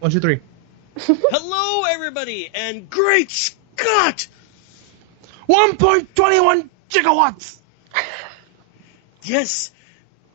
1, 2, 3. Hello, everybody, and great Scott! 1.21 gigawatts! Yes,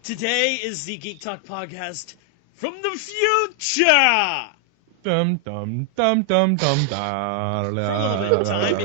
today is the Geek Talk podcast from the future! Dum dum dum dum dum da. For a little bit of time,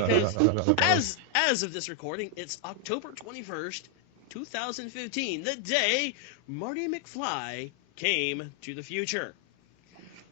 because as of this recording, it's October 21st, 2015, the day Marty McFly came to the future.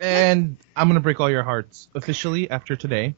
And I'm gonna break all your hearts officially after today.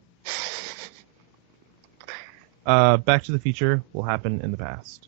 Back to the Future will happen in the past.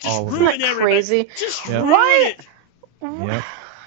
Just All of ruin it. everybody. Crazy. Just Yep. ruin it. Yep.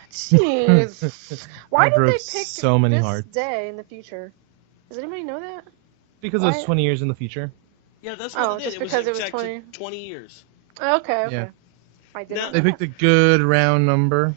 Jeez. Why I did they broke pick so many this hearts. day in the future? Does anybody know that? Because it was 20 years in the future. Yeah, that's what it did. just because it was exactly 20. 20 years. Okay. Yeah. I didn't Now- know They picked that. a good round number.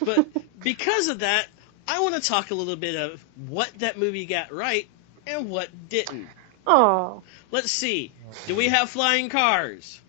But because of that, I want to talk a little bit of what that movie got right and what didn't. Oh. Let's see. Do we have flying cars?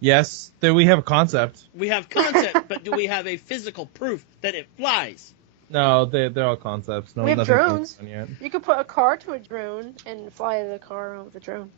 Yes, there we have a concept. We have concept, but do we have a physical proof that it flies? No, they're all concepts. No, We have nothing's drones. done yet. You could put a car to a drone and fly the car around with a drone.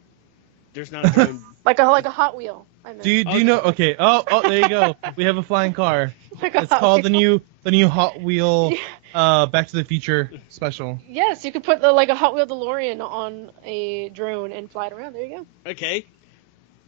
There's not a drone. Like a Hot Wheel. I meant. Do you know? Okay. Oh, there you go. We have a flying car. Like a It's Hot called Wheel. the new Hot Wheel Back to the Future special. Yes, you could put like a Hot Wheel DeLorean on a drone and fly it around. There you go. Okay.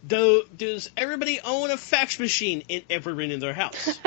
Does everybody own a fax machine in every room in their house?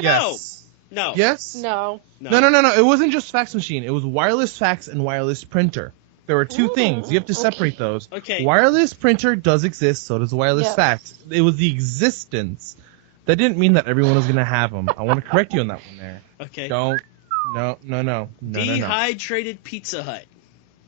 Yes. No. Yes. No. No. It wasn't just fax machine. It was wireless fax and wireless printer. There were two things. You have to separate those. Okay. Wireless printer does exist, so does wireless Yes. fax. It was the existence. That didn't mean that everyone was going to have them. I want to correct you on that one there. Okay. Don't. No. Dehydrated Pizza Hut.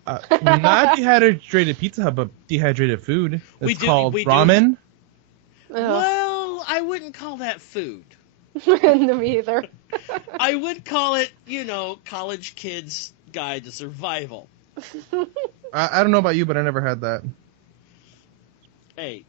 Not dehydrated Pizza Hut, but dehydrated food. It's called we do. ramen. Well, I wouldn't call that food. Me either. I would call it, college kids' guide to survival. I don't know about you, but I never had that. Hey,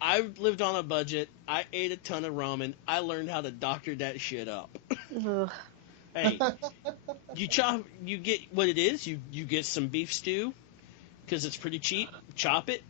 I lived on a budget. I ate a ton of ramen. I learned how to doctor that shit up. Ugh. Hey, you get what it is. You get some beef stew, because it's pretty cheap. Chop it,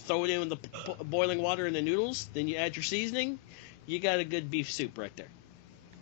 throw it in with the boiling water and the noodles. Then you add your seasoning. You got a good beef soup right there.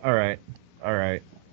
All right.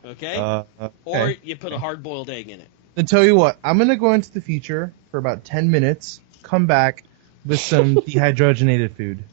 Okay? Okay. Or you put a hard-boiled egg in it. Then tell you what, I'm gonna go into the future for about 10 minutes. Come back with some dehydrogenated food.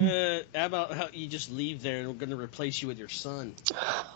How about how you just leave there and we're going to replace you with your son?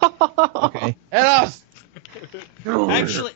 Okay. Head off.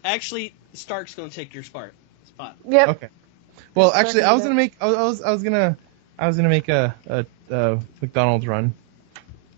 Actually, Stark's going to take your spot. Yep. Okay. Well, actually, I was gonna make a McDonald's run.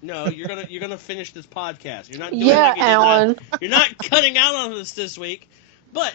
No, you're gonna finish this podcast. You're not doing Yeah, like you did Alan. You're not cutting out on this week. But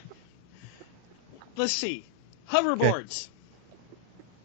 let's see, hoverboards.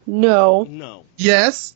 No. No. Yes.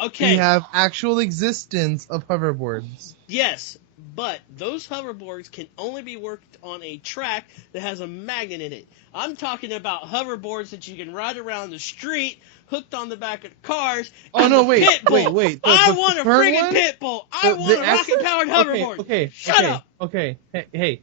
Okay. We have actual existence of hoverboards. Yes, but those hoverboards can only be worked on a track that has a magnet in it. I'm talking about hoverboards that you can ride around the street, hooked on the back of cars. Oh, and no, the wait, pit bull. wait. I The want a current friggin' one? pit bull. I want a rocket-powered hoverboard. Okay. Shut up. Okay. Hey.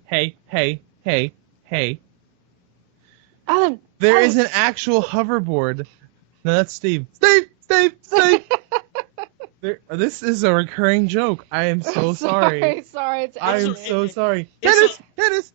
Alan. There is an actual hoverboard. No, that's Steve. Steve. This is a recurring joke. I am so sorry. Sorry. I am so sorry. it's Dennis.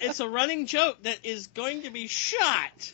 It's a running joke that is going to be shot.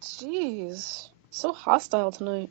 Jeez. So hostile tonight.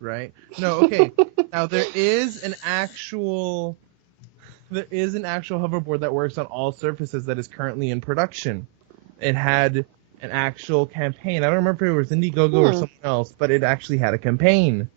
Right? No, okay. Now there is an actual hoverboard that works on all surfaces that is currently in production. It had an actual campaign. I don't remember if it was Indiegogo or something else, but it actually had a campaign.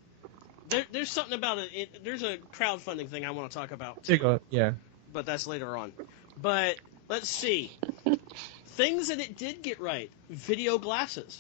There's something about it. There's a crowdfunding thing I want to talk about. There you go. Yeah. But that's later on. But let's see. Things that it did get right. Video glasses.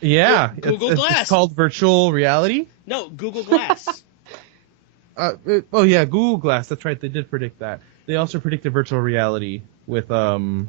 Yeah. Google Glass. It's called virtual reality. No, Google Glass. Google Glass. That's right. They did predict that. They also predicted virtual reality with the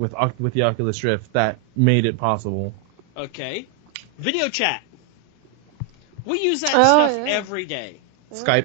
Oculus Rift that made it possible. Okay. Video chat. We use that stuff yeah. every day. Skype.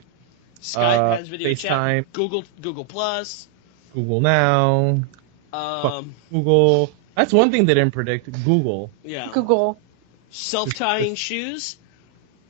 Skype has video FaceTime. chat. Google Plus. Google Now. Fuck Google. That's one thing they didn't predict. Google. Yeah. Google. Self-tying shoes.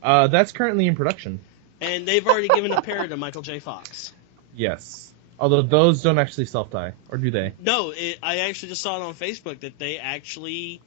That's currently in production. And they've already given a pair to Michael J. Fox. Yes. Although those don't actually self-tie. Or do they? No, I actually just saw it on Facebook that they actually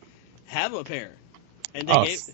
have a pair. And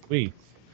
sweet.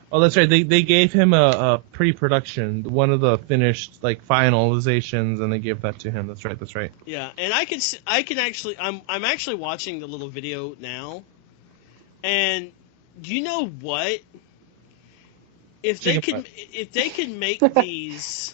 Oh, that's right. They gave him a pre-production, one of the finished finalizations, and they gave that to him. That's right. Yeah, and I can actually I'm actually watching the little video now, and you know what? If they can make these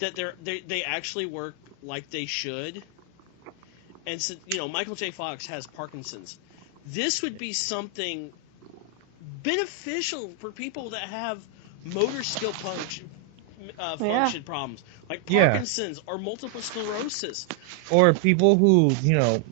that they actually work like they should, and so, Michael J. Fox has Parkinson's, this would be something beneficial for people that have motor skill function problems, like Parkinson's or multiple sclerosis. Or people who,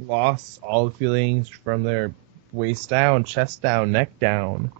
lost all the feelings from their waist down, chest down, neck down.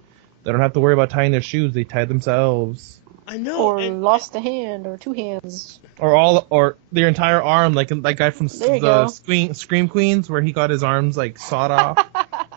They don't have to worry about tying their shoes. They tie themselves. I know. Or lost a hand or two hands. Or their entire arm, like that guy from the Scream Queens, where he got his arms sawed off.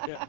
Yeah.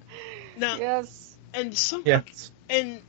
Now, yes. And Yes. And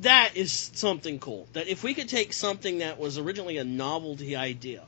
that is something cool. That if we could take something that was originally a novelty idea,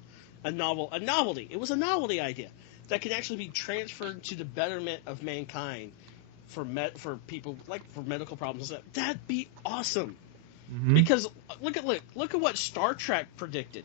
a novelty, it was a novelty idea that can actually be transferred to the betterment of mankind for people for medical problems. That'd be awesome. Mm-hmm. Because look at what Star Trek predicted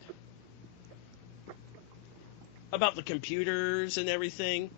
about the computers and everything.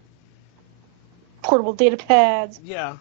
Portable data pads. Yeah.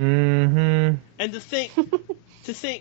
Mm-hmm. And to think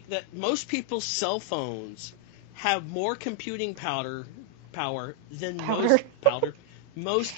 that most people's cell phones have more computing power than most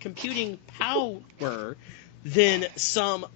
computing power than some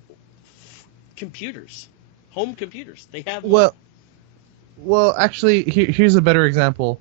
computers, home computers. They have well, actually, here's a better example.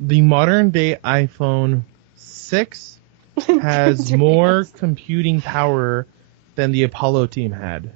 The modern day iPhone 6 has more computing power than the Apollo team had.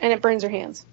And it burns your hands.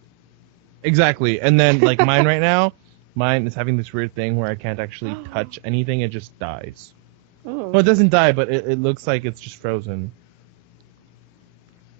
Exactly. And then, mine right now, mine is having this weird thing where I can't actually touch anything. It just dies. Ooh. Well, it doesn't die, but it looks like it's just frozen.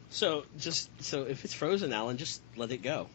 So if it's frozen, Alan, just let it go.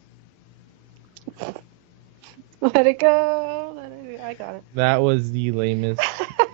Let it go. I got it. That was the lamest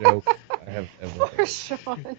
joke I have ever heard. Sean.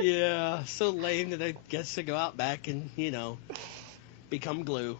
Yeah, so lame that I guess to go out back and, become glue.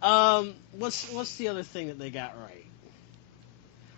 What's the other thing that they got right?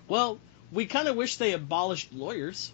Well, we kind of wish they abolished lawyers.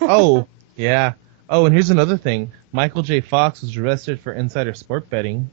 Oh, yeah. Oh, and here's another thing. Michael J. Fox was arrested for insider sport betting.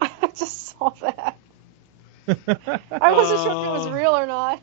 I just saw that. I wasn't sure if it was real or not.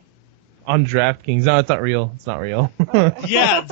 On DraftKings. No, it's not real. It's not real. Yeah,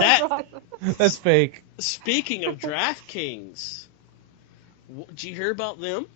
that's fake. Speaking of DraftKings, did you hear about them?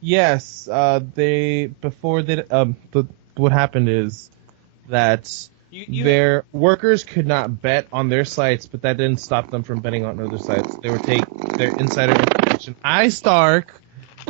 Yes. What happened is that their workers could not bet on their sites, but that didn't stop them from betting on other sites. They would take their insider information.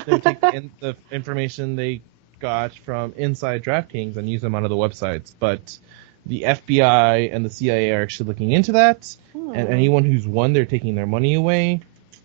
They would take the information they got from inside DraftKings and use them on other websites. But the FBI and the CIA are actually looking into that, and anyone who's won, they're taking their money away.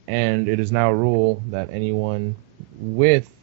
And it is now a rule that anyone with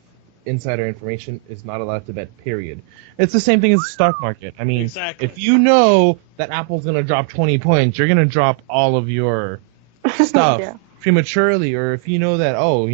insider information is not allowed to bet, period. It's the same thing as the stock market. I mean, exactly. If you know that Apple's going to drop 20 points, you're going to drop all of your stuff prematurely. Or if you know that, I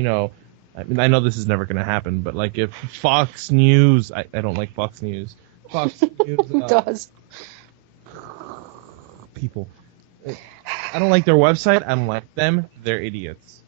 mean, I know this is never going to happen, but if Fox News, I don't like Fox News. Fox News does. People. I don't like their website. I don't like them. They're idiots.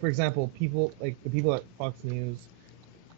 For example, the people at Fox News,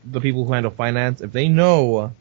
the people who handle finance, if they know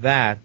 that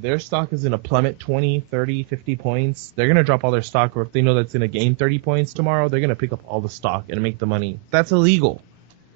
their stock is going to plummet 20, 30, 50 points, they're going to drop all their stock. Or if they know that's going to gain 30 points tomorrow, they're going to pick up all the stock and make the money. That's illegal.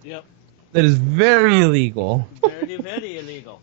Yep. That is very illegal. Very, very illegal.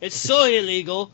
It's so illegal.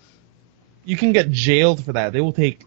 You can get jailed for that. They will take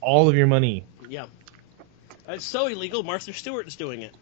all of your money. Yeah. It's so illegal, Martha Stewart is doing it.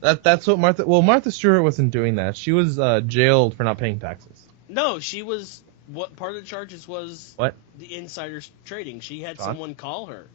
That's what Martha. Well, Martha Stewart wasn't doing that. She was jailed for not paying taxes. No, she was. What part of the charges was? What? The insider trading. She had John? someone call her.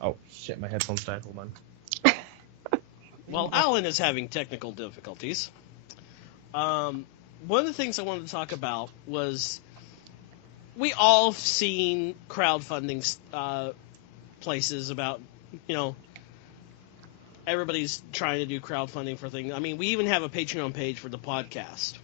Oh shit! My headphones died. Hold on. Well, Alan is having technical difficulties. One of the things I wanted to talk about was we all have seen crowdfunding places about, everybody's trying to do crowdfunding for things. I mean, we even have a Patreon page for the podcast.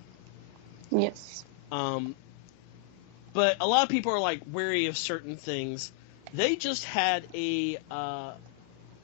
Yes. But a lot of people are like wary of certain things. They just had a. All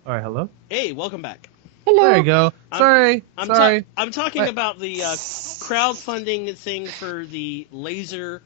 right. Hello. Hey, welcome back. Hello. There you go. Sorry. I'm talking about the crowdfunding thing for the laser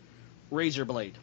razor blade.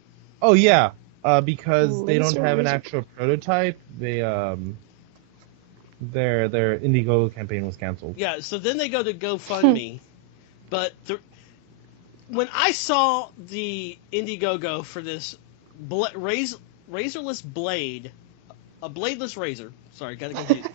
Oh yeah. Because they don't Laser have an razor. actual prototype. They their Indiegogo campaign was canceled. Yeah. So then they go to GoFundMe, but when I saw the Indiegogo for this razorless blade, a bladeless razor. Sorry, got to confuse.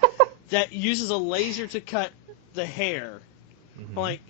That uses a laser to cut the hair. Mm-hmm. I'm like,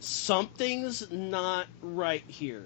something's not right here.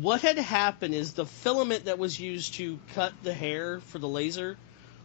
What had happened is the filament that was used to cut the hair for the laser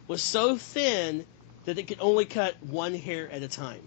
was so thin that it could only cut one hair at a time.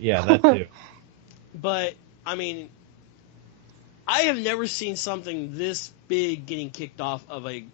Yeah, that too. But, I mean, I have never seen something this big getting kicked off of a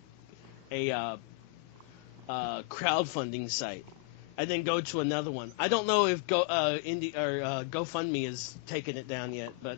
crowdfunding site. And then go to another one. I don't know if GoFundMe has taken it down yet, but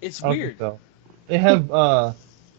it's weird. So. They have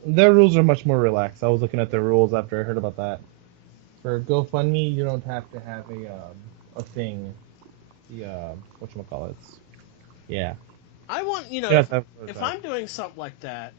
their rules are much more relaxed. I was looking at their rules after I heard about that. For GoFundMe, you don't have to have a thing. The whatchamacallits. Yeah. I want if I'm doing something like that,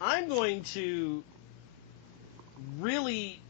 I'm going to really.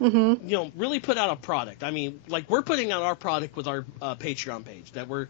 Mm-hmm. Really put out a product. I mean, like we're putting out our product with our Patreon page. That we're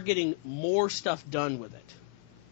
getting more stuff done with it.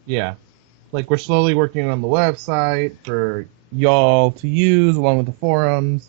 Yeah, like we're slowly working on the website for y'all to use along with the forums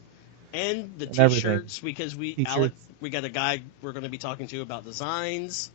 and the and everything. T-shirts because we got a guy we're going to be talking to about designs.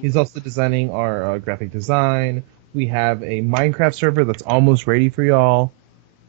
He's also designing our graphic design. We have a Minecraft server that's almost ready for y'all.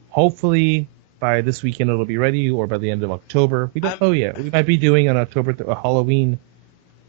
Hopefully. By this weekend it'll be ready, or by the end of October. We don't know yet. We might be doing an October a Halloween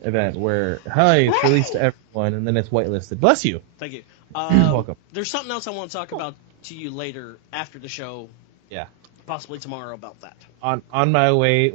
event where, it's released to everyone, and then it's whitelisted. Bless you. Thank you. Welcome. There's something else I want to talk about to you later after the show. Yeah. Possibly tomorrow about that. On my way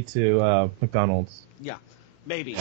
to McDonald's. Yeah, maybe.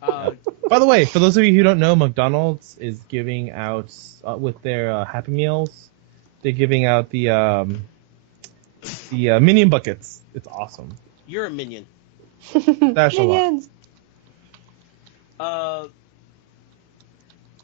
By the way, for those of you who don't know, McDonald's is giving out with their Happy Meals. They're giving out the Minion buckets. It's awesome. You're a minion. That's a lot. Minions.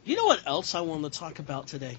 You know what else I want to talk about today?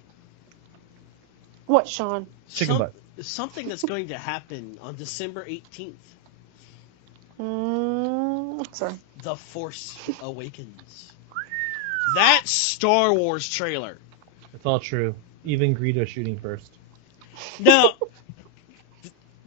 What, Sean? Chicken butt. Something that's going to happen on December 18th. Sorry. The Force Awakens. That Star Wars trailer. It's all true. Even Greedo shooting first. Now,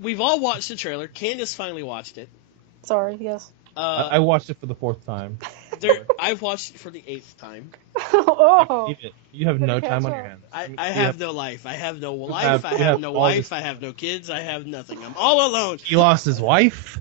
we've all watched the trailer. Candice finally watched it. Sorry, yes. I watched it for the 4th time. I've watched it for the 8th time. Oh. You have no time on your hands. I have no life. I have no life. I have no wife. I have no kids. I have nothing. I'm all alone. He lost his wife.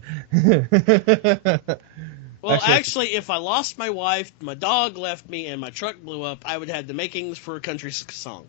Well, actually, if I lost my wife, my dog left me, and my truck blew up, I would have the makings for a country song.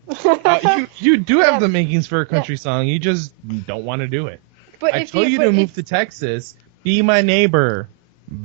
You do have the makings for a country song. You just don't want to do it. But I told you to move to Texas. Be my neighbor.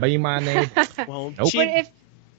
Be my neighbor. Well, nope. But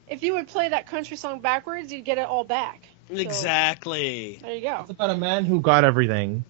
if you would play that country song backwards, you'd get it all back. So, exactly. there you go. It's about a man who got everything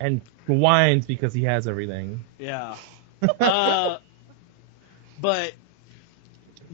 and whines because he has everything. Yeah. But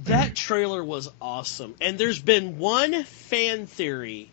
that trailer was awesome. And there's been one fan theory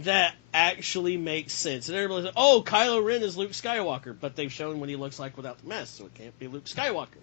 that actually makes sense. And everybody's like, oh, Kylo Ren is Luke Skywalker. But they've shown what he looks like without the mask, so it can't be Luke Skywalker.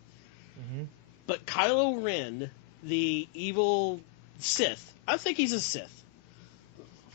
Mm-hmm. But Kylo Ren, the evil Sith, I think he's a Sith.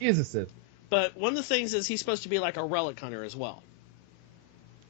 He is a Sith. But one of the things is he's supposed to be like a relic hunter as well.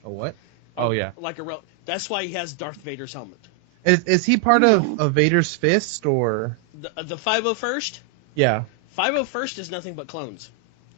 A what? Oh yeah. Like that's why he has Darth Vader's helmet. Is he part of Vader's fist or The 501st? Yeah. 501st is nothing but clones.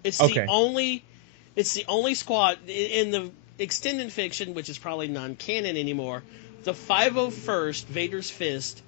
It's Okay. It's the only squad in the extended fiction, which is probably non-canon anymore. The 501st, Vader's Fist,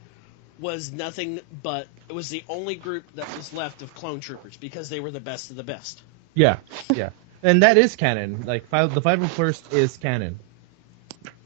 was nothing but it was the only group that was left of clone troopers because they were the best of the best. Yeah, yeah, and that is canon. Like the 501st is canon.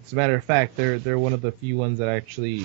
As a matter of fact, they're one of the few ones that actually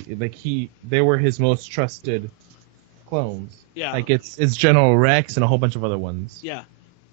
they were his most trusted clones. Yeah, like it's General Rex and a whole bunch of other ones. Yeah,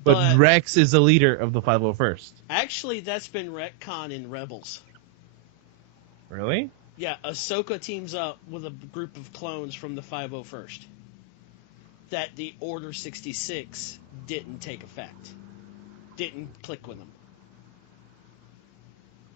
but Rex is the leader of the 501st. Actually, that's been retcon in Rebels. Really? Yeah, Ahsoka teams up with a group of clones from the 501st. That the Order 66 didn't take effect. Didn't click with them.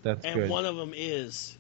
That's and good. And one of them is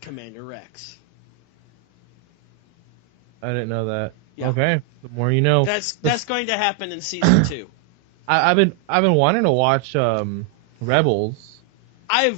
Commander Rex. I didn't know that. Yeah. Okay, the more you know. That's going to happen in season 2. I've been wanting to watch Rebels. I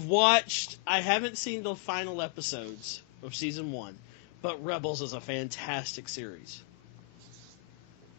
haven't seen the final episodes of season 1, but Rebels is a fantastic series.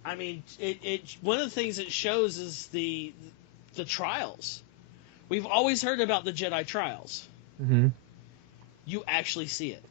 I mean, it one of the things it shows is the trials. We've always heard about the Jedi trials. Mm-hmm. You actually see it.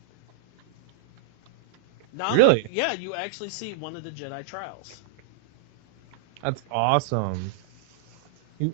Really? Yeah, you actually see one of the Jedi trials. That's awesome.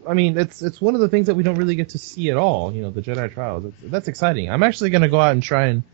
I mean, it's one of the things that we don't really get to see at all. You know, the Jedi trials. That's exciting. I'm actually going to go out and try and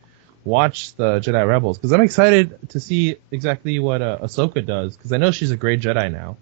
watch the Jedi Rebels because I'm excited to see exactly what Ahsoka does because I know she's a great Jedi now.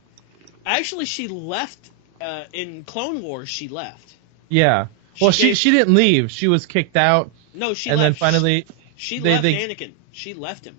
Actually, she left in Clone Wars. She left. Yeah. Well, she didn't leave. She was kicked out. No, she and left. And then finally, she left Anakin. She left him.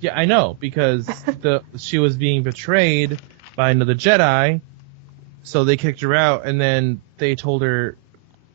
Yeah, I know because she was being betrayed by another Jedi. So they kicked her out, and then they told her,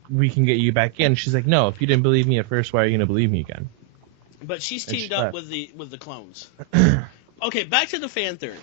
we can get you back in. She's like, no, if you didn't believe me at first, why are you going to believe me again? But she's teamed up with the clones. Okay, back to the fan theory.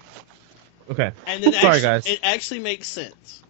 Okay. And then Sorry, guys. It actually makes sense.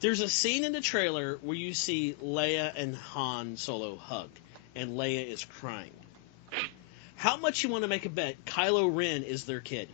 There's a scene in the trailer where you see Leia and Han Solo hug, and Leia is crying. How much you want to make a bet Kylo Ren is their kid?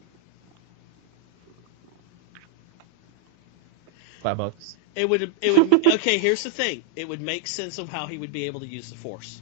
$5. It would. Okay, here's the thing. It would make sense of how he would be able to use the Force.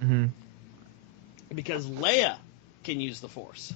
Mm-hmm. Because Leia can use the Force.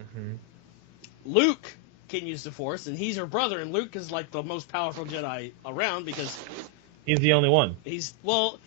Mm-hmm. Luke can use the Force, and he's her brother, and Luke is like the most powerful Jedi around because he's the only one. Well,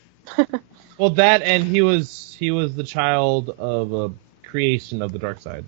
that and he was the child of a creation of the dark side.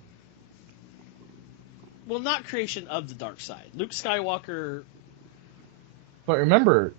Well, not creation of the dark side. Luke Skywalker. But remember,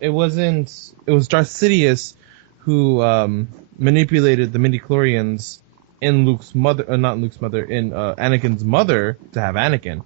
it was Darth Sidious who manipulated the midichlorians in Luke's mother, not Luke's mother, in Anakin's mother to have Anakin.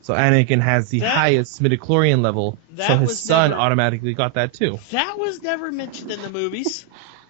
So Anakin has the highest midichlorian level, so his son automatically got that too. That was never mentioned in the movies.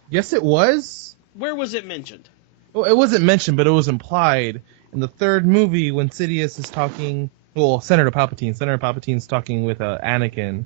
Yes, it was. Where was it mentioned? Well, it wasn't mentioned, but it was implied in the third movie when Sidious is talking. Well, Senator Palpatine's talking with Anakin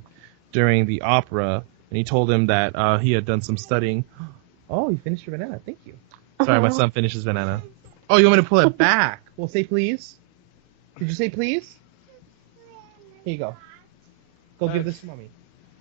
during the opera, and he told him that he had done some studying. Oh, you finished your banana. Thank you. Sorry, my son finished his banana. Oh, you want me to pull it back? Well, say please. Did you say please? Here you go. Go give this to mommy.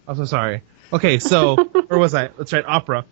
I'm so sorry. Okay, so where was I? That's right, opera.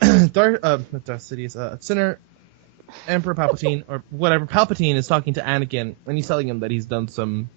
Darth Sidious, Senator Emperor Palpatine or whatever. Palpatine is talking to Anakin, and he's telling him that he's done some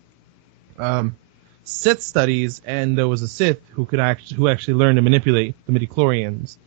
Sith studies, and there was a Sith who actually learned to manipulate the midichlorians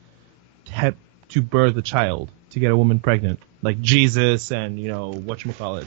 to birth a child, to get a woman pregnant, like Jesus and whatchamacallit,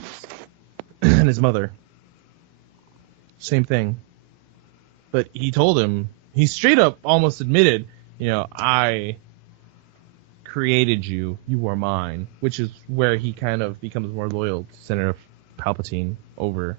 and his mother. Same thing. But he told him, he straight up almost admitted, I created you, you are mine, which is where he kind of becomes more loyal to Senator Palpatine over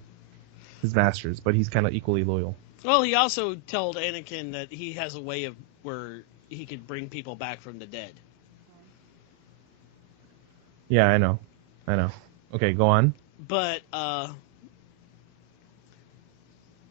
his masters, but he's kind of equally loyal. Well, he also told Anakin that he has a way of where he could bring people back from the dead. Yeah, I know. Okay, go on. But,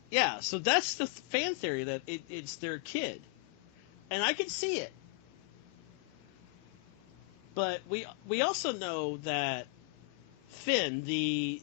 yeah, so that's the fan theory, that it's their kid. And I can see it. But we also know that Finn, the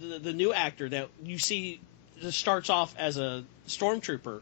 new actor that you see that starts off as a stormtrooper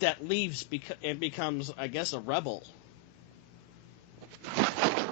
that leaves and becomes, I guess, a rebel,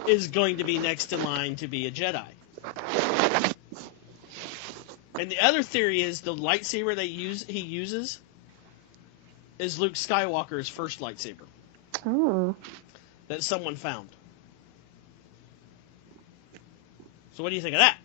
is going to be next in line to be a Jedi. And the other theory is the lightsaber he uses is Luke Skywalker's first lightsaber. Oh. That someone found. So what do you think of that?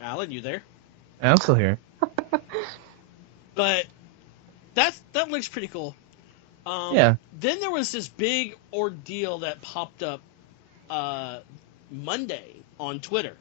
Alan, you there? I'm still here. But that looks pretty cool. Yeah. Then there was this big ordeal that popped up Monday on Twitter.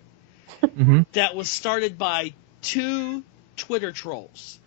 Mm-hmm. That was started by 2 Twitter trolls.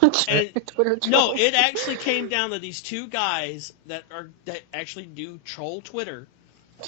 And, Twitter trolls. No, it actually came down to these 2 guys that actually do troll Twitter.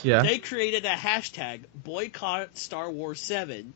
Yeah. They created a hashtag, boycott Star Wars 7,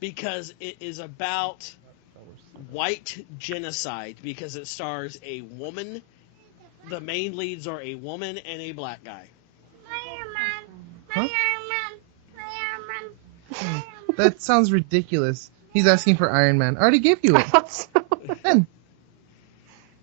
because it is about white genocide, because it stars a woman. The main leads are a woman and a black guy. Huh? That sounds ridiculous. He's asking for Iron Man. I already gave you it. Ben.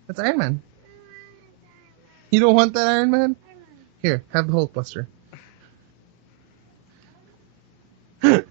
That's Iron Man. You don't want that Iron Man? Here, have the Hulkbuster.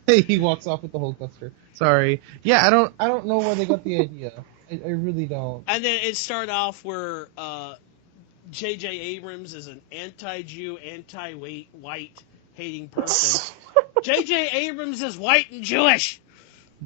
Hey, he walks off with the Hulkbuster. Sorry. Yeah, I don't know where they got the idea. I really don't. And then it started off where J.J. Abrams is an anti-Jew, anti-white hating person. J.J. Abrams is white and Jewish.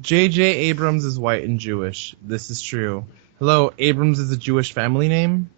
J.J. Abrams is white and Jewish. This is true. Hello, Abrams is a Jewish family name?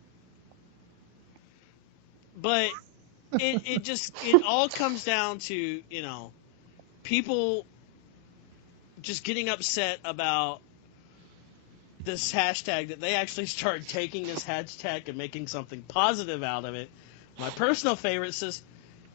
But it all comes down to, people just getting upset about this hashtag, that they actually started taking this hashtag and making something positive out of it. My personal favorite says,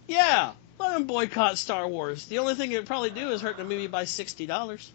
yeah, let them boycott Star Wars. The only thing it would probably do is hurt the movie by $60.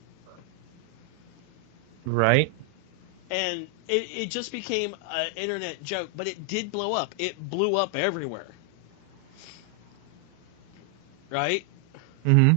Right. And it just became an internet joke, but it did blow up. It blew up everywhere. Right? Mm-hmm.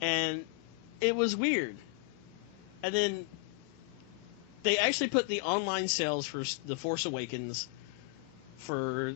And it was weird. And then they actually put the online sales for The Force Awakens for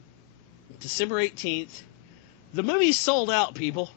December 18th. The movie's sold out, people.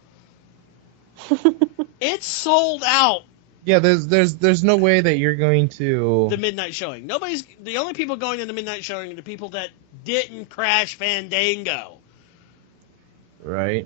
It's sold out. Yeah, there's no way that you're going to... The midnight showing. The only people going to the midnight showing are the people that didn't crash Fandango. Right.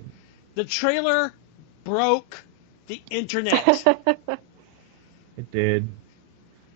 The trailer broke the internet. It did.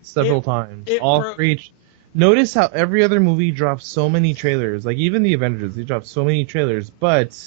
Several times. All 3... Notice how every other movie drops so many trailers. Like, even the Avengers, they dropped so many trailers, but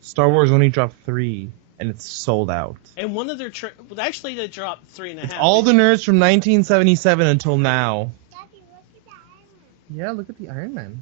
Star Wars only dropped 3, and it's sold out. And one of their... actually, they dropped 3.5. It's all the nerds from 1977 until now. Daddy, look at the Iron Man. Yeah, look at the Iron Man.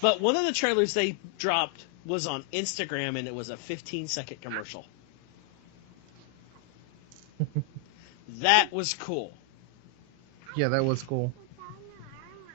But one of the trailers they dropped was on Instagram, and it was a 15-second commercial. That was cool. Yeah, that was cool.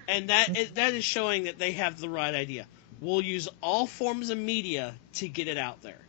And that is showing that they have the right idea. We'll use all forms of media to get it out there.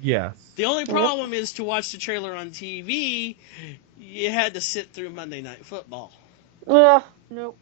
Yes. The only problem is to watch the trailer on TV, you had to sit through Monday Night Football. Nope.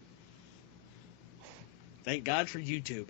Thank God for YouTube.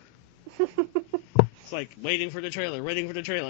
It's like waiting for the trailer.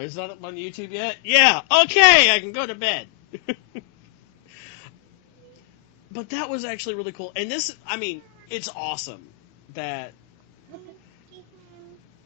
It's not up on YouTube yet? Yeah, okay, I can go to bed. But that was actually really cool. And this, it's awesome that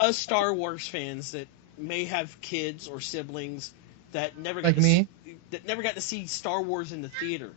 us Star Wars fans that may have kids or siblings that never got to see Star Wars in the theater,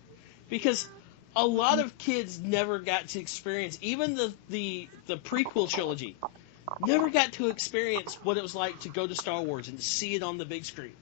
because a lot of kids never got to experience, even the prequel trilogy, never got to experience what it was like to go to Star Wars and to see it on the big screen.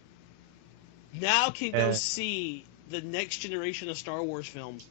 Now can go see the next generation of Star Wars films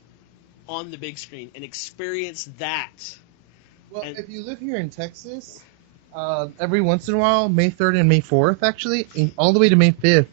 on the big screen and experience that. Well, if you live here in Texas, every once in a while, May 3rd and May 4th, actually, all the way to May 5th,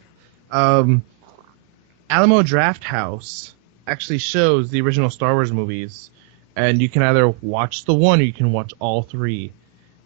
Alamo Draft House actually shows the original Star Wars movies, and you can either watch the one or you can watch all three.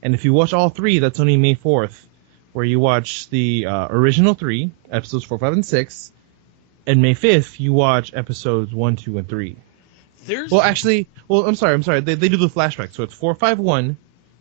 And if you watch all three, that's only May 4th, where you watch the original three, episodes 4, 5, and 6, and May 5th, you watch episodes 1, 2, and 3. I'm sorry. They do the flashback, so it's 4, 5, 1,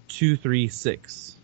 2, 3, 6.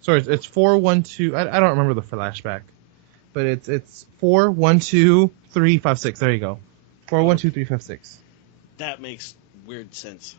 Sorry, it's 4, 1, 2. I don't remember the flashback, but it's 4, 1, 2, 3, 5, 6. There you go. 4, 1, 2, 3, 5, 6. That makes weird sense.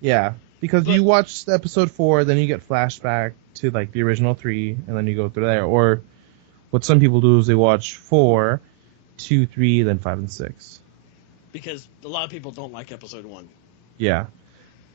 Yeah, because you watch episode 4, then you get flashback to like the original 3, and then you go through there. Or what some people do is they watch 4, 2, 3, then 5 and 6. Because a lot of people don't like episode 1. Yeah.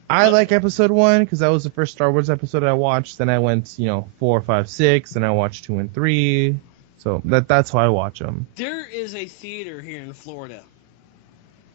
I like episode 1 because that was the first Star Wars episode I watched. Then I went, 4, 5, 6, and I watched 2 and 3. So that's how I watch them. There is a theater here in Florida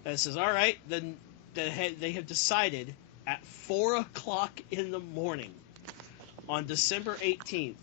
that says, all right, then they have decided at 4 o'clock in the morning on December 18th,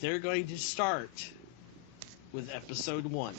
they're going to start with episode 1.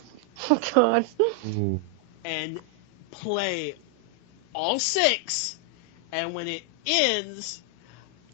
Oh, God. Ooh. And play all 6, and when it ends,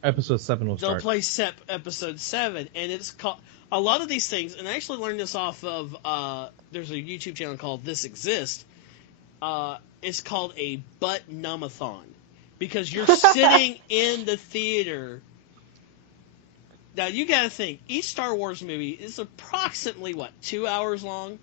episode 7 will they'll start. play episode 7, and it's called a lot of these things. And I actually learned this off of there's a YouTube channel called This Exists. It's called a butt numathon because you're sitting in the theater. Now you got to think each Star Wars movie is approximately 2 hours long.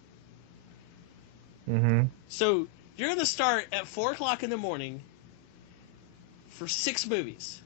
Mm-hmm. So you're going to start at 4 o'clock in the morning for 6 movies,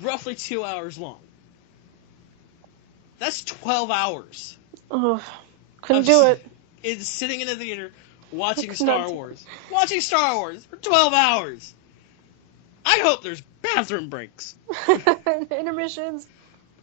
roughly 2 hours long. That's 12 hours. Oh, couldn't do it. It's sitting in a theater watching Star Wars. Watching Star Wars for 12 hours. I hope there's bathroom breaks. Intermissions.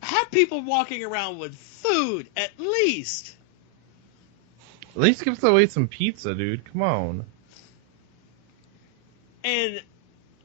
Have people walking around with food, at least. At least give away some pizza, dude. Come on. And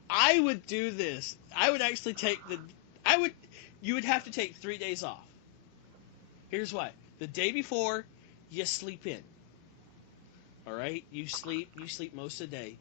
I would do this. I would actually take you would have to take 3 days off. Here's why. The day before, you sleep in. Alright? You sleep most of the day.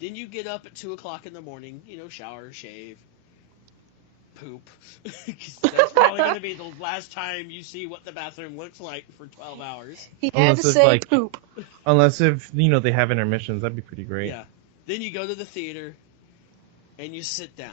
Then you get up at 2 o'clock in the morning, shower, shave, poop. That's probably going to be the last time you see what the bathroom looks like for 12 hours. He had to say poop. Unless if, they have intermissions, that'd be pretty great. Yeah. Then you go to the theater, and you sit down,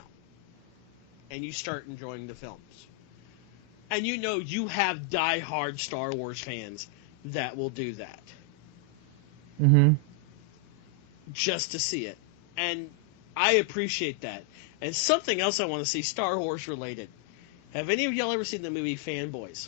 and you start enjoying the films. And you have die-hard Star Wars fans that will do that. Mm-hmm. Just to see it. And I appreciate that. And something else I want to see Star Wars related. Have any of y'all ever seen the movie Fanboys?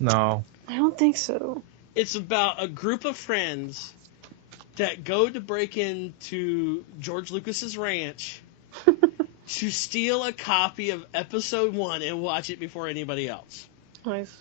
No. I don't think so. It's about a group of friends that go to break into George Lucas's ranch to steal a copy of Episode 1 and watch it before anybody else. Nice.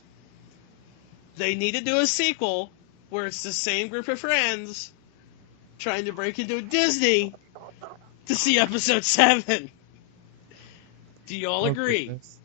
They need to do a sequel where it's the same group of friends trying to break into Disney to see Episode 7. Do you all agree? Goodness.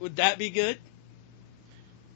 Would that be good?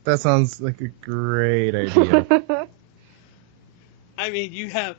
That sounds like a great idea. I mean, you have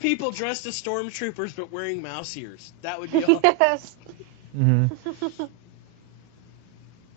people dressed as stormtroopers but wearing mouse ears. That would be all. Yes. Mm-hmm.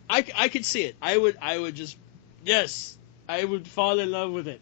I could see it. I would just, yes, I would fall in love with it.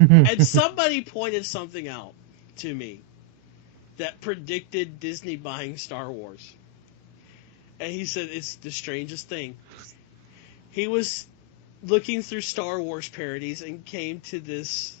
Mm-hmm. And somebody pointed something out to me that predicted Disney buying Star Wars. And he said it's the strangest thing. He was looking through Star Wars parodies and came to this.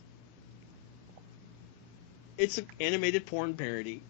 It's an animated porn parody.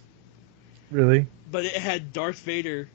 Really? But it had Darth Vader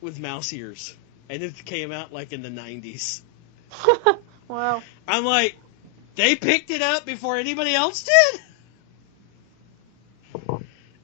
with mouse ears. And it came out in the 90s. Wow. I'm like, they picked it up before anybody else did?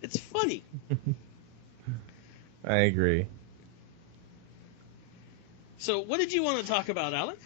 It's funny. I agree. So, what did you want to talk about, Alan?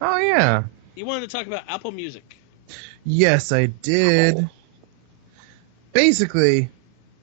Oh, yeah. You wanted to talk about Apple Music. Yes, I did. Basically,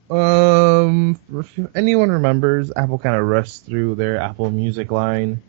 if anyone remembers, Apple kind of rushed through their Apple Music line,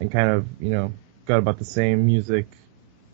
and kind of, got about the same music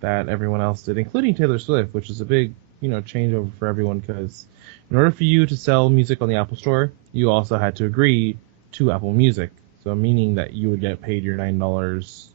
that everyone else did, including Taylor Swift, which is a big, changeover for everyone, because in order for you to sell music on the Apple Store, you also had to agree to Apple Music. So meaning that you would get paid your $9,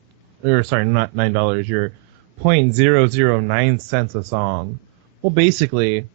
or sorry, not $9, your 0.009 cents a song. Well, basically,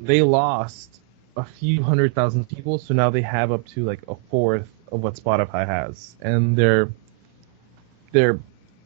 they lost a few 100,000 people, so now they have up to like a fourth of what Spotify has, and they're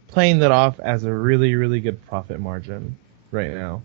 playing that off as a really, really good profit margin right now.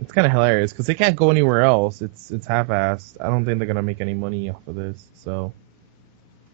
It's kind of hilarious because they can't go anywhere else. It's half-assed. I don't think they're gonna make any money off of this. So,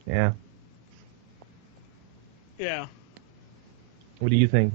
yeah. Yeah. What do you think?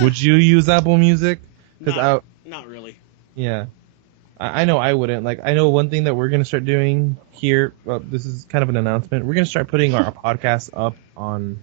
Would you use Apple Music? Not really. Yeah. I know I wouldn't. Like, I know one thing that we're going to start doing here, well, this is kind of an announcement. We're going to start putting our podcasts up on,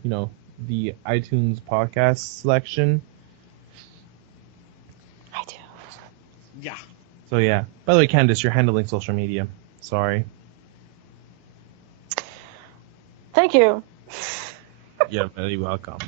the iTunes podcast selection. iTunes. Yeah. So, yeah. By the way, Candice, you're handling social media. Sorry. Thank you. You're very welcome.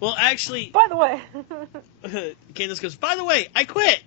Well, actually, By the way. Candice goes, by the way, I quit.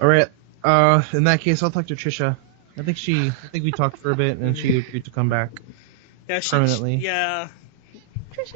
All right. In that case, I'll talk to Trisha. I think we talked for a bit, and she agreed to come back Yeah, permanently. Yeah.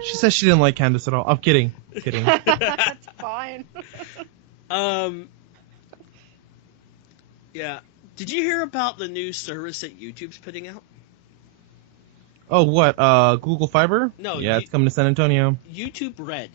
She says she didn't like Candice at all. I'm kidding. Kidding. That's fine. Yeah. Did you hear about the new service that YouTube's putting out? Oh, what? Google Fiber? No. Yeah, it's coming to San Antonio. YouTube Red.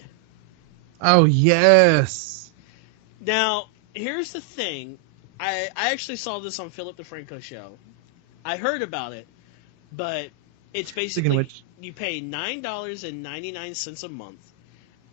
Oh, yes. Now, here's the thing. I actually saw this on Philip DeFranco's show. I heard about it, but it's basically you pay $9.99 a month,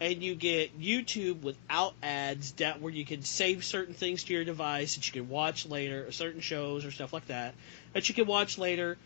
and you get YouTube without ads, that where you can save certain things to your device that you can watch later, or certain shows or stuff like that you can watch later.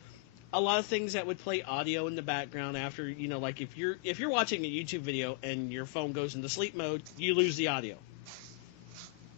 A lot of things that would play audio in the background after, like if you're watching a YouTube video and your phone goes into sleep mode, you lose the audio.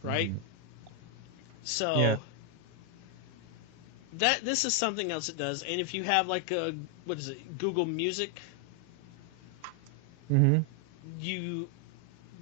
Right? Mm-hmm. So yeah. This is something else it does. And if you have like Google Music, mm-hmm.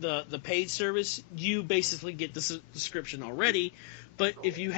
The paid service, you basically get the subscription already. But if you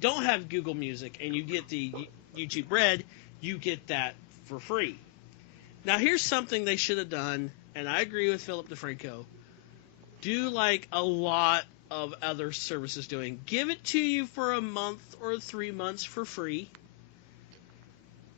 don't have Google Music and you get the YouTube Red, you get that for free. Now, here's something they should have done, and I agree with Philip DeFranco. Do like a lot of other services doing. Give it to you for a month or 3 months for free.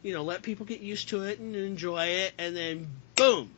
Let people get used to it and enjoy it, and then boom.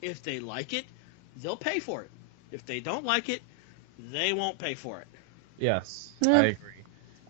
If they like it, they'll pay for it. If they don't like it, they won't pay for it. Yes, I agree.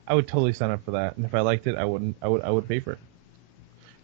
I would totally sign up for that, and if I liked it, I would pay for it.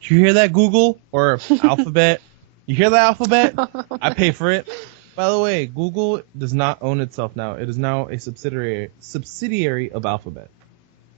You hear that, Google or Alphabet? You hear that, Alphabet? I pay for it. By the way, Google does not own itself now. It is now a subsidiary of Alphabet.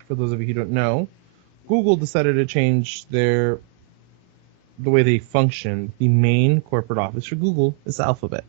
For those of you who don't know, Google decided to change the way they function. The main corporate office for Google is Alphabet.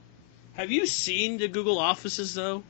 Have you seen the Google offices, though?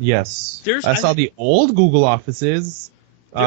Yes. I saw the old Google offices. The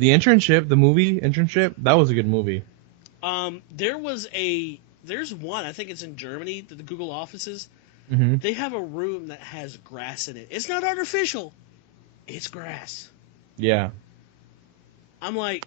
Internship, the movie Internship, that was a good movie. There's one, I think it's in Germany, the Google offices. Mm-hmm. They have a room that has grass in it. It's not artificial. It's grass. Yeah. I'm like,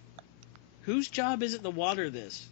whose job is it to water this?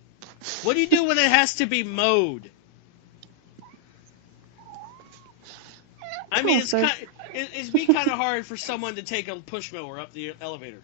What do you do when it has to be mowed? I mean, it'd be kind of hard for someone to take a push mower up the elevator.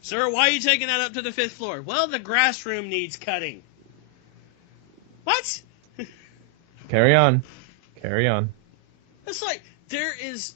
Sir, why are you taking that up to the 5th floor? Well, the grass room needs cutting. What? Carry on. It's like there is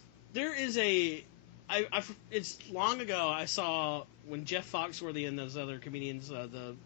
it's long ago I saw when Jeff Foxworthy and those other comedians the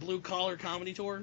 Blue Collar Comedy Tour.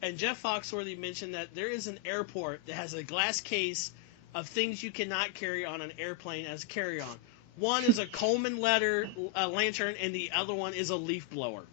And Jeff Foxworthy mentioned that there is an airport that has a glass case of things you cannot carry on an airplane as carry-on. One is a Coleman lantern, and the other one is a leaf blower.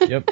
Yep.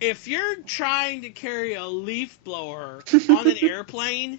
If you're trying to carry a leaf blower on an airplane,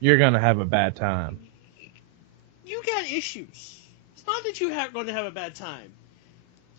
you're gonna have a bad time. You got issues. It's not that you are going to have a bad time.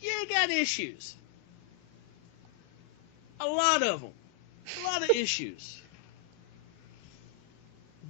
You got issues. A lot of them. A lot of issues.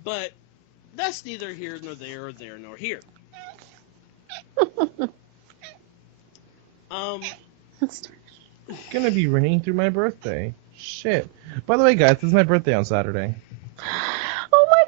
But that's neither here nor there or there nor here. It's gonna be raining through my birthday. Shit. By the way, guys, this is my birthday on Saturday. Oh my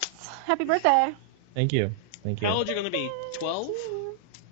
goodness! Happy birthday. Thank you. Thank you. How old are you going to be? 12?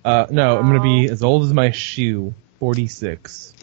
No, I'm gonna be as old as my shoe, 46.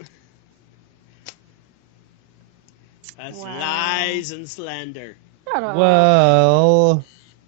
That's Wow. lies and slander. Shut up. Well,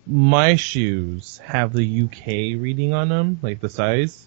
my shoes have the UK reading on them, like the size.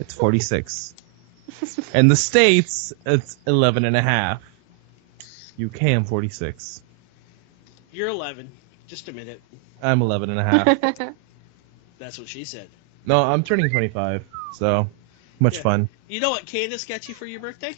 It's 46. And the States, it's 11 and a half. UK, I'm 46. You're 11. Just a minute. I'm 11 and a half. That's what she said. No, I'm turning 25, so much Yeah. fun. You know what Candice got you for your birthday?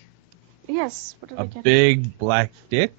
Yes. What did I A get? big black dick.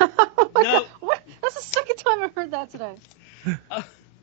Oh my No. God. What? That's the second time I've heard that today.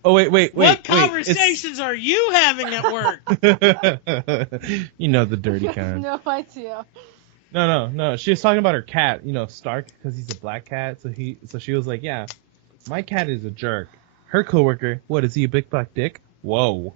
Oh, wait. What conversations are you having at work? You know, the dirty kind. No idea. No. She was talking about her cat, Stark, because he's a black cat. So she was like, yeah, my cat is a jerk. Her coworker, what, is he a big black dick? Whoa.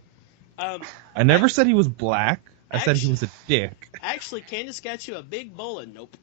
I never said he was black. I said he was a dick. Actually, Candice got you a big bowl of nope.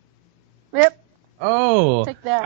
Yep. Oh, Take that.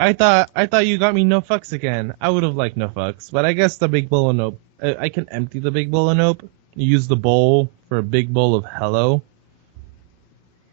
I thought you got me no fucks again. I would have liked no fucks, but I guess the big bowl of nope. I can empty the big bowl of nope. Use the bowl for a big bowl of hello.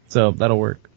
So that'll work.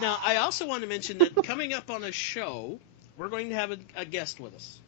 Now, I also want to mention that coming up on a show, we're going to have a guest with us.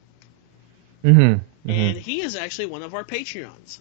Mm-hmm. And he is actually one of our Patreons.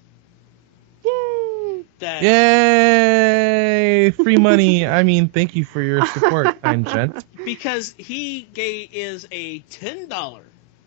Yay! Yay! Free money. I mean, thank you for your support, kind gent. Because he is a $10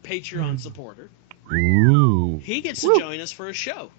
Patreon supporter. Ooh. He gets to join us for a show.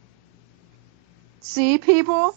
See, people?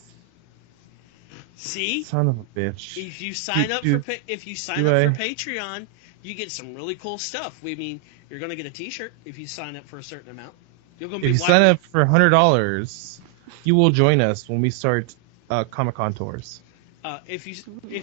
See? Son of a bitch. If you sign up for Patreon, you get some really cool stuff. I mean, you're going to get a T-shirt if you sign up for a certain amount. You're going to If be you sign up for $100, you will join us when we start Comic-Con tours. If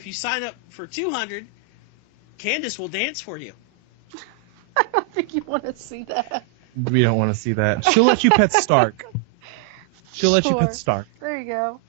you sign up for $200, Candice will dance for you. I don't think you want to see that. We don't want to see that. She'll let you pet Stark. She'll let you Sure. pet Stark. There you go.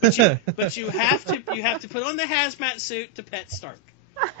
But you have to put on the hazmat suit to pet Stark.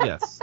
Yes.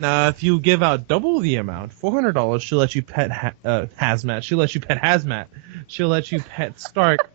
Now, if you give out double the amount, $400, she'll let you pet Hazmat. She'll let you pet Hazmat. She'll let you pet Stark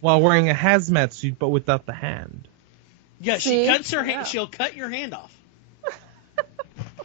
while wearing a hazmat suit, but without the hand. Yeah, See? she cuts her hand. Yeah. She'll cut your hand off.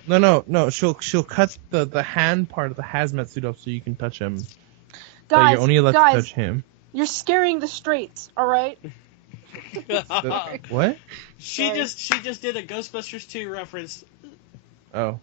No. She'll cut the hand part of the hazmat suit off so you can touch him. But Guys, you're only allowed to touch him. You're scaring the straights, alright? What? She Sorry. just did a Ghostbusters 2 reference. Oh.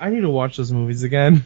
I need to watch those movies again.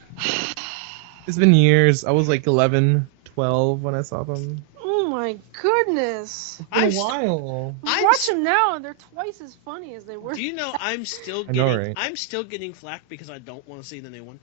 It's been years. I was like 11, 12 when I saw them. Oh my goodness. I'm a st- while. Watch them now and they're twice as funny as they were. Do you know I'm still I know, getting right? I'm still getting flack because I don't want to see the new one.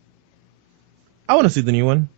I want to see the new one.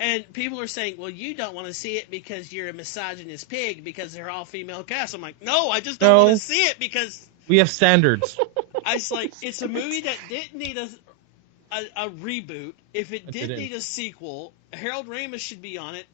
And people are saying, well, you don't want to see it because you're a misogynist pig because they're all female cast. I'm like, no, I just don't No. want to see it because We have standards. I was like, it's a movie that didn't need a reboot. If it did didn't. need a sequel, Harold Ramis should be on it.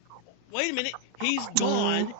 Wait a minute, he's gone.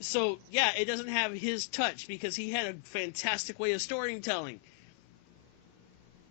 So yeah, it doesn't have his touch because he had a fantastic way of storytelling.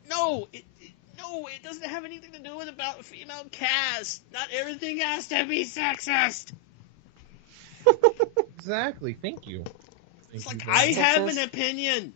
No, it doesn't have anything to do with about a female cast. Not everything has to be sexist. Exactly. Thank you. It's Thank like you I very much. have an opinion.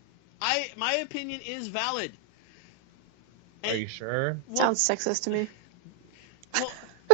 My opinion is valid. Are you sure? Sounds sexist to me.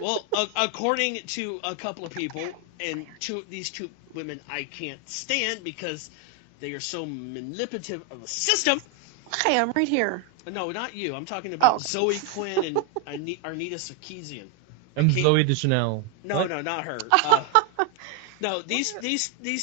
Well, according to a couple of people, and these two women I can't stand because they are so manipulative of the system. Hey, I'm right here. No, not you. I'm talking about Oh. Zoe Quinn and Arnita Sarkeesian. I'm Okay. Zoe Deschanel. No, What? no, not her. No, these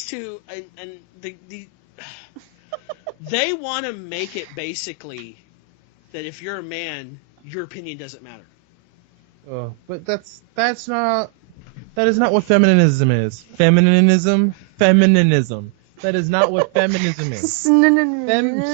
two, and they want to make it basically that if you're a man, your opinion doesn't matter. But that is not what feminism is. Feminism. That is not what feminism is.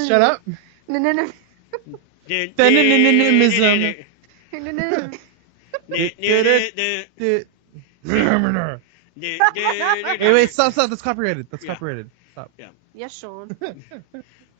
Shut up. Feminism. Wait, stop, that's copyrighted. Copyrighted. Stop. Yeah. Yes, Sean.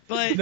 But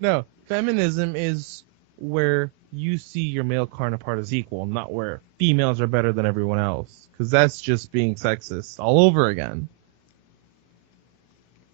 no, feminism is where you see your male counterpart as equal, not where females are better than everyone else, because that's just being sexist all over again.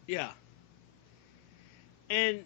yeah. And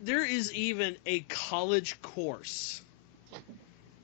there is even a college course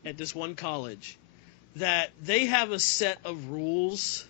at this one college that they have a set of rules,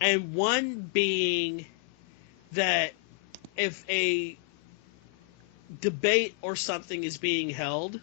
and one being that if a debate or something is being held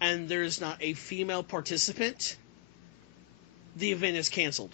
and there's not a female participant, the event is canceled.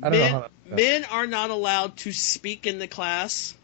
Men are not allowed to speak in the class.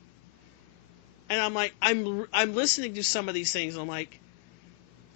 And I'm like, I'm listening to some of these things, and I'm like,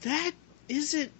that isn't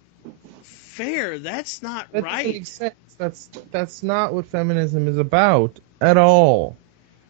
fair. That's not right. Makes sense. That's not what feminism is about at all.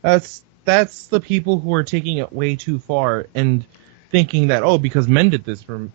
That's the people who are taking it way too far and thinking that, because men did this for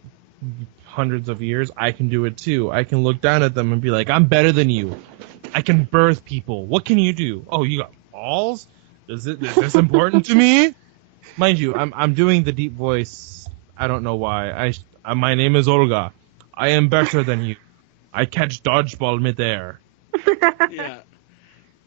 hundreds of years, I can do it too. I can look down at them and be like, I'm better than you. I can birth people. What can you do? Oh, you got balls? Is this important to me? Mind you, I'm doing the deep voice. I don't know why. My name is Olga. I am better than you. I catch dodgeball midair. Yeah.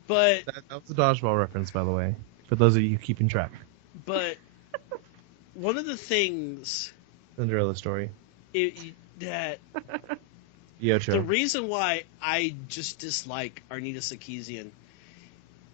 But that was a dodgeball reference, by the way, for those of you keeping track. But one of the things Cinderella story. The Yocho. reason why I just dislike Arnita Sarkeesian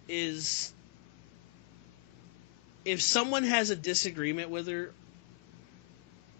is if someone has a disagreement with her,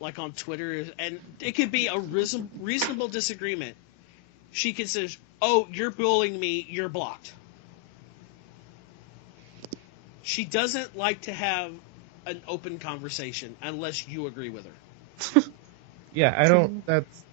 like on Twitter, and it could be a reasonable disagreement, she considers, you're bullying me, you're blocked. She doesn't like to have an open conversation unless you agree with her. Yeah, I don't. That's.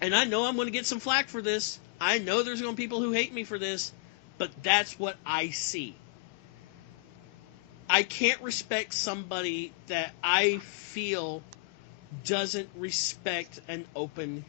And I know I'm going to get some flack for this. I know there's going to be people who hate me for this, but that's what I see. I can't respect somebody that I feel doesn't respect an open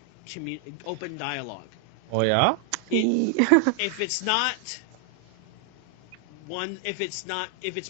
dialogue. Oh yeah? If it's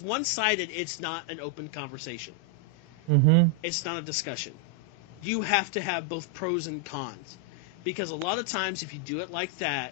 one-sided, it's not an open conversation. Mm-hmm. It's not a discussion. You have to have both pros and cons. Because a lot of times, if you do it like that,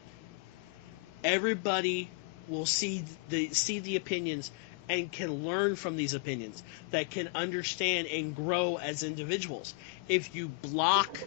everybody will see the opinions and can learn from these opinions, that can understand and grow as individuals. If you block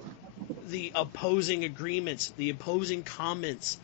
the opposing agreements, the opposing comments,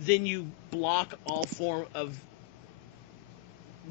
then you block all form of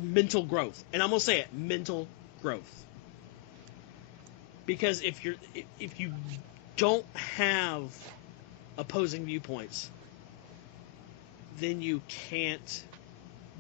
mental growth. And I'm going to say it, mental growth. Because if you don't have opposing viewpoints, then you can't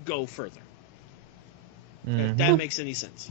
go further. Mm-hmm. If that makes any sense.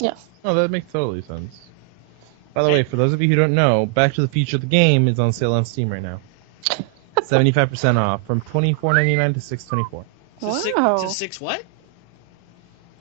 Yes. Oh, that makes totally sense. By the way, for those of you who don't know, Back to the Future the game is on sale on Steam right now. 75% off from $24.99 to $6.24. Wow. To six what?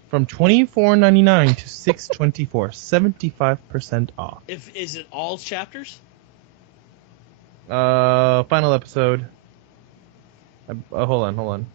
From $24.99 to $6.24. 75% off. Is it all chapters? Final episode. Hold on.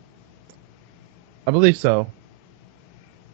I believe so.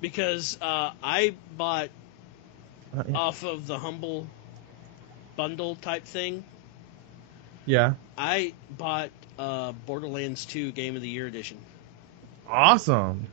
Because I bought off of the Humble bundle type thing. Yeah. I bought Borderlands 2 Game of the Year edition. Awesome.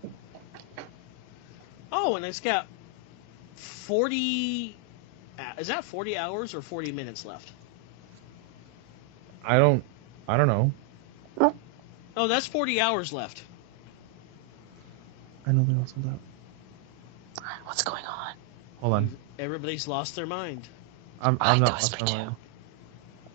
Oh, and it's got 40... Is that 40 hours or 40 minutes left? I don't know. Oh, that's 40 hours left. I know they're all sold out. What's going on? Hold on. Everybody's lost their mind. I'm I not like lost Whisper my too. mind.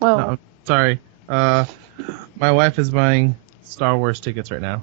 Well, No, sorry. My wife is buying Star Wars tickets right now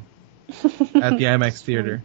at the IMAX theater.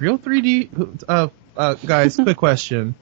real 3D. Guys, quick question: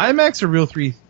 IMAX or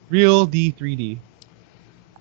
real D 3D?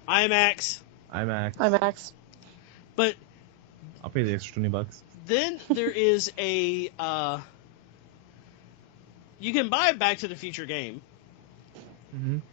IMAX. IMAX. But I'll pay the extra $20. then there is a you can buy a Back to the Future game,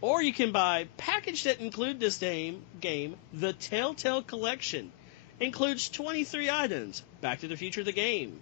or you can buy package that include this game, the Telltale Collection. Includes 23 items. Back to the Future the game.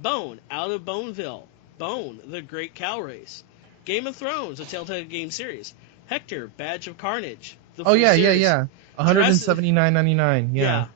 Bone, Out of Boneville. Bone, The Great Cow Race. Game of Thrones, a Telltale game series. Hector, Badge of Carnage. The full series. $179.99. Yeah.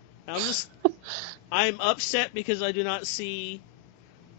I'm upset because I do not see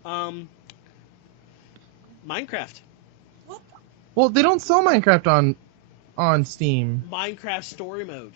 Minecraft. Well, they don't sell Minecraft on Steam. Minecraft Story Mode.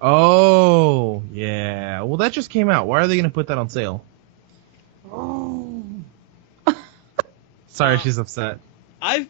Oh, yeah. Well, that just came out. Why are they going to put that on sale? Oh. Sorry, she's upset.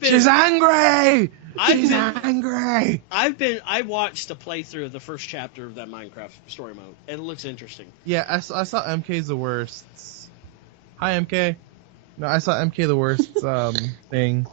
She's angry! Angry! I watched a playthrough of the first chapter of that Minecraft Story Mode, and it looks interesting. Yeah, I saw MK's the worst. Hi, MK. No, I saw MK the worst thing.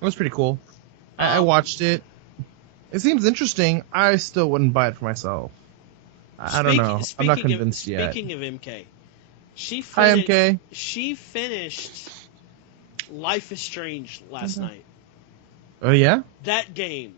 It was pretty cool. I watched it. It seems interesting. I still wouldn't buy it for myself. I don't know. I'm not convinced yet. Speaking of MK, Hi, MK. She finished Life is Strange last night. Oh, yeah? That game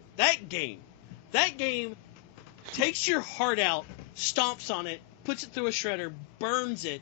takes your heart out, stomps on it, puts it through a shredder, burns it,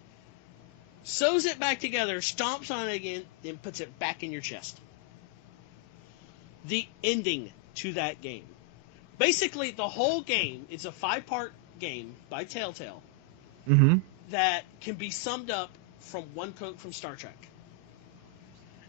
sews it back together, stomps on it again, then puts it back in your chest. The ending to that game. Basically, the whole game is a 5-part game by Telltale that can be summed up from one quote from Star Trek.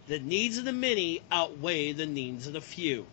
The needs of the many outweigh the needs of the few.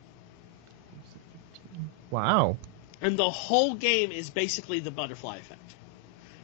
Wow. And the whole game is basically the butterfly effect.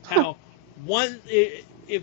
How if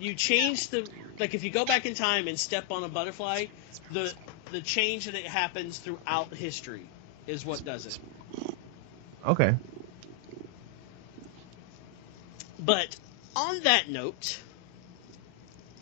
you change if you go back in time and step on a butterfly, the change that happens throughout history is what does it. Okay. But on that note...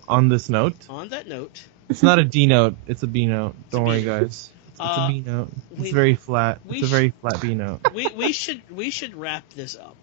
On that note... It's not a D note, it's a B note. Don't worry, guys. It's a B note. It's very flat. It's a very flat B note. We should wrap this up.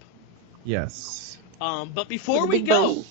Yes. But before we go,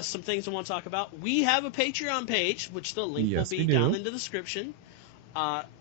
some things I want to talk about. We have a Patreon page, which the link will be down in the description.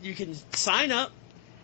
You can sign up.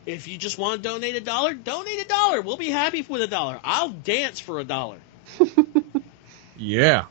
If you just want to donate $1, donate $1. We'll be happy with $1. I'll dance for $1. Yeah.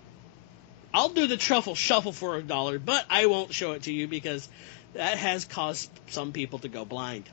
I'll do the truffle shuffle for $1, but I won't show it to you because that has caused some people to go blind.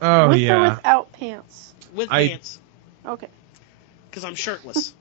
Oh, With yeah. or without pants? With pants. Okay. Because I'm shirtless.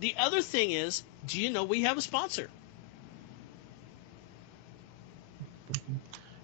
The other thing is, do you know we have a sponsor?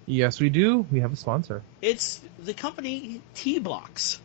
Yes, we do. We have a sponsor. It's the company T-Blocks.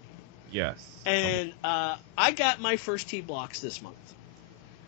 Yes. And I got my first T-Blocks this month.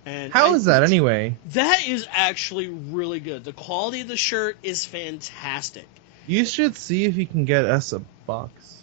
And how is that anyway? That is actually really good. The quality of the shirt is fantastic. You should see if you can get us a box.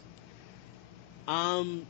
I'll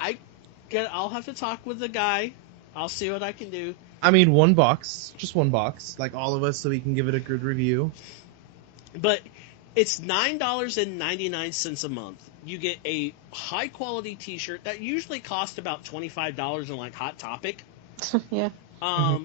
have to talk with the guy. I'll see what I can do. I mean, one box, just one box, like all of us, so we can give it a good review. But it's $9.99 a month. You get a high quality T-shirt that usually costs about $25 in like Hot Topic. Yeah. I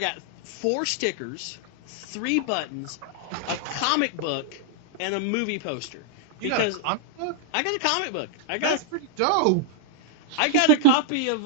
got 4 stickers, 3 buttons, a comic book, and a movie poster. Because you got a comic book? I got a comic book. That's pretty dope. I got a copy of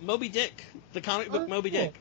Moby Dick, the comic book Moby Dick.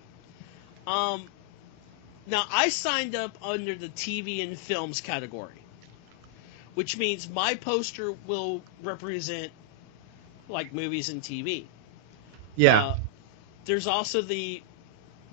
Now I signed up under the TV and films category, which means my poster will represent like movies and TV. Yeah. There's also the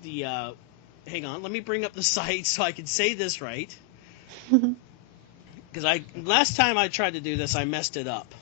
hang on, let me bring up the site so I can say this right. Because last time I tried to do this, I messed it up.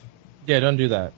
Yeah, don't do that.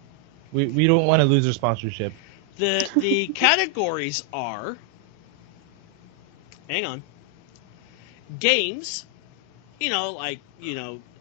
We don't want to lose our sponsorship. The categories are, hang on, games,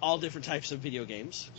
all different types of video games,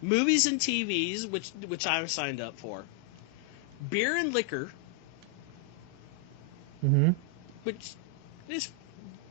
movies and TVs, which I signed up for, beer and liquor, Mm-hmm. which is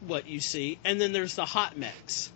what you see. And then there's the hot mechs,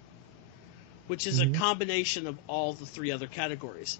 which is a combination of all the three other categories.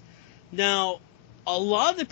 Now, a lot of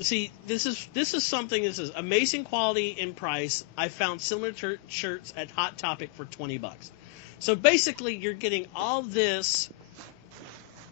see, this is something. This is amazing quality in price. I found similar shirts at Hot Topic for $20. So basically, you're getting all this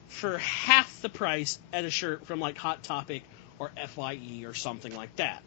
for half the price at a shirt from like Hot Topic or FYE or something like that.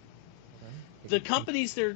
Okay. The companies they're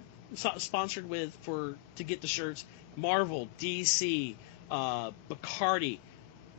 sponsored with to get the shirts: Marvel, DC, Bacardi,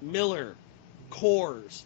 Miller, Coors,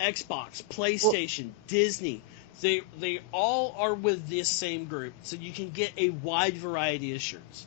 Xbox, PlayStation, Disney. They all are with this same group, so you can get a wide variety of shirts.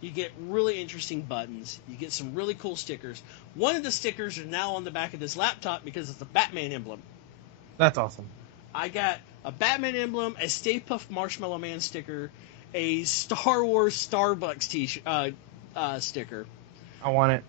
You get really interesting buttons. You get some really cool stickers. One of the stickers are now on the back of this laptop because it's a Batman emblem. That's awesome. I got a Batman emblem, a Stay Puft Marshmallow Man sticker, a Star Wars Starbucks sticker. I want it.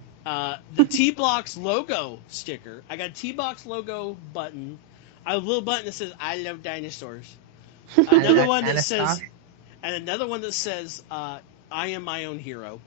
The T-Box logo sticker. I got a T-Box logo button. A little button that says "I love dinosaurs." Another one that says, "I am my own hero."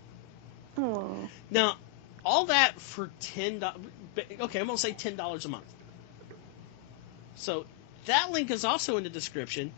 Oh. Now, all that for $10. Okay, I'm gonna say $10 a month. So that link is also in the description.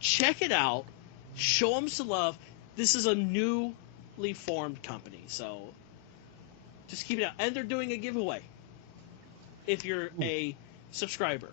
Check it out. Show them some love. This is a newly formed company, so just keep it out. And they're doing a giveaway if you're a subscriber.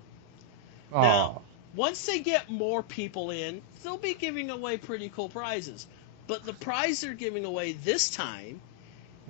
Aww. Now, once they get more people in, they'll be giving away pretty cool prizes. But the prize they're giving away this time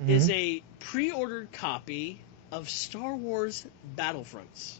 is a pre-ordered copy of Star Wars Battlefronts,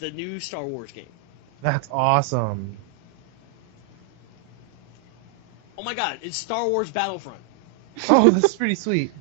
the new Star Wars game. That's awesome. Oh my god, it's Star Wars Battlefront. Oh, that's pretty sweet.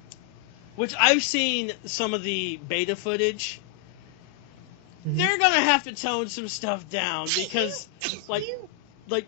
Which I've seen some of the beta footage. They're gonna have to tone some stuff down because, like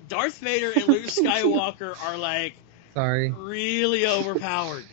Darth Vader and Luke Skywalker are like really overpowered.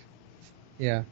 Yeah.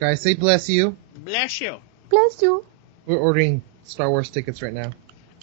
Guys, say bless you. Bless you. Bless you. We're ordering Star Wars tickets right now.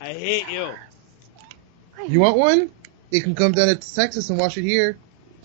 I hate you. You want one? You can come down to Texas and watch it here.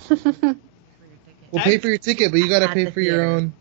We'll pay for your ticket, but you gotta pay for your own.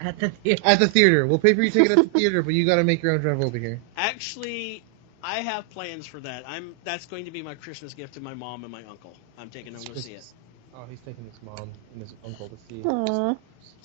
At the theater. At the theater. We'll pay for your ticket at the theater, but you gotta make your own drive over here. Actually, I have plans for that. That's going to be my Christmas gift to my mom and my uncle. I'm taking them to see it. Oh, he's taking his mom and his uncle to see it. Aww.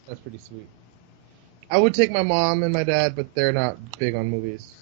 That's pretty sweet. I would take my mom and my dad, but they're not big on movies.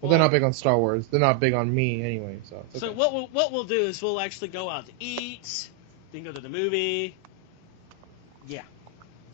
Well, they're not big on Star Wars. They're not big on me anyway. So. Okay. So what we'll do is we'll actually go out to eat, then go to the movie. Yeah.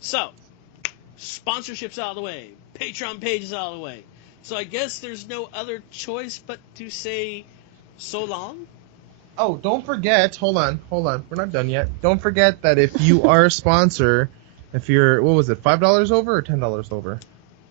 So, sponsorships out of the way, Patreon page is out of the way. So I guess there's no other choice but to say so long. Oh, don't forget. Hold on. We're not done yet. Don't forget that if you are a sponsor, if you're, what was it, $5 over or $10 over?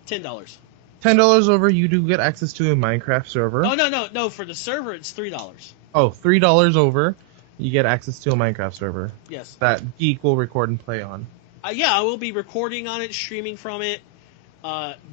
$10. $10 over, you do get access to a Minecraft server. Oh, no. For the server, it's $3. Oh, $3 over, you get access to a Minecraft server. Yes. That Geek will record and play on. Yeah, I will be recording on it, streaming from it.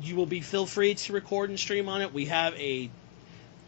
You will feel free to record and stream on it. We have a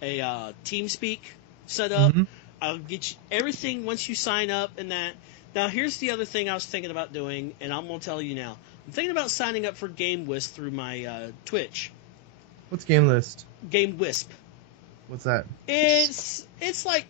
TeamSpeak set up. Mm-hmm. I'll get you everything once you sign up and that. Now, here's the other thing I was thinking about doing, and I'm going to tell you now. I'm thinking about signing up for Game Wisp through my Twitch. What's Game List? Game Wisp. What's that? It's like,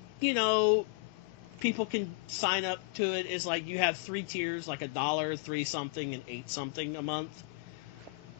people can sign up to it. It's like you have 3 tiers, like $1, $3 something, and $8 something a month.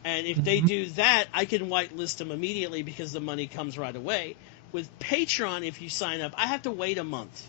And if they do that, I can whitelist them immediately because the money comes right away. With Patreon, if you sign up, I have to wait a month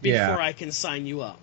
before I can sign you up.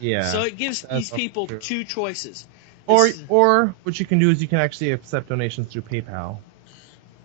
Yeah. So it gives these people 2 choices. Or what you can do is you can actually accept donations through PayPal.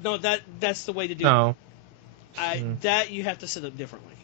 No, that's the way to do it. That you have to set up differently.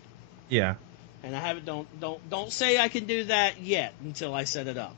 Yeah. And I haven't don't say I can do that yet until I set it up.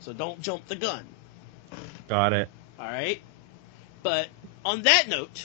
So don't jump the gun. Got it. All right. But on that note,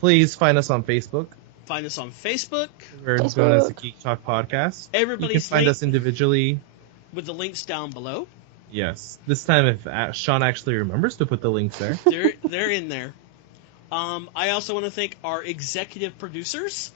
please find us on Facebook. Find us on Facebook. We're known as the Geek Talk Podcast. Everybody's you can find us individually with the links down below. Yes. This time, if Sean actually remembers to put the links there. They're in there. I also want to thank our executive producers,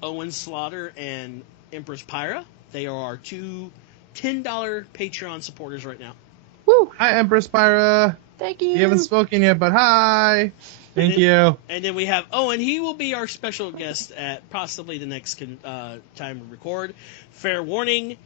Owen Slaughter and Empress Pyra. They are our two $10 Patreon supporters right now. Woo! Hi, Empress Pyra. Thank you. You haven't spoken yet, but hi. Thank you. And then we have Owen. He will be our special guest at possibly the next time we record. Fair warning,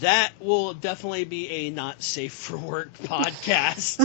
that will definitely be a not safe for work podcast.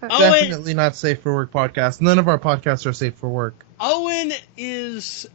Definitely not safe for work podcast. None of our podcasts are safe for work. Owen's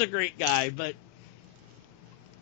a great guy, but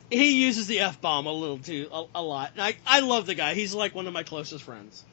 he uses the F-bomb a lot. And I love the guy. He's like one of my closest friends.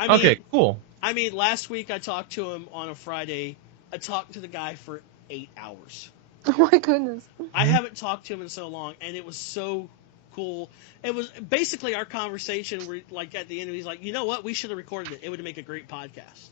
Okay, cool. I mean, last week I talked to him on a Friday. I talked to the guy for 8 hours. Oh my goodness. I haven't talked to him in so long, and it was so cool. It was basically our conversation where, like, at the end, he's like, you know what? We should have recorded it. It would make a great podcast.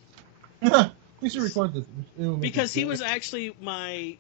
We should record this. Because he was actually the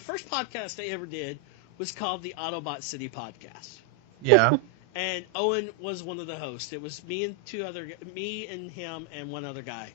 first podcast I ever did was called the Autobot City Podcast. Yeah. And Owen was one of the hosts. It was me and him and one other guy.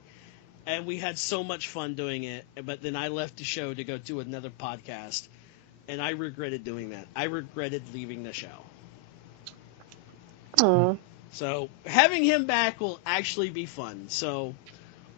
And we had so much fun doing it. But then I left the show to go do another podcast. And I regretted doing that. I regretted leaving the show. Aww. So having him back will actually be fun. So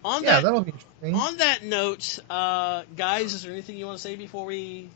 that'll be interesting. On that note, guys, is there anything you want to say before we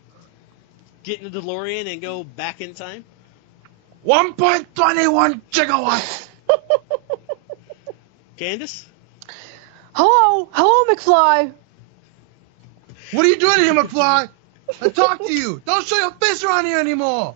get in the DeLorean and go back in time? 1.21 gigawatts! Candice? Hello, McFly. What are you doing here, McFly? I talked to you. Don't show your face around here anymore.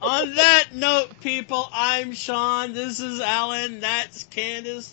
On that note, people, I'm Sean. This is Alan. That's Candice.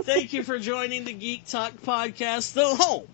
Thank you for joining the Geek Talk Podcast, the home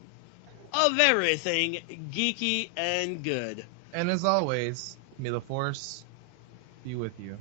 of everything geeky and good. And as always, may the Force be with you.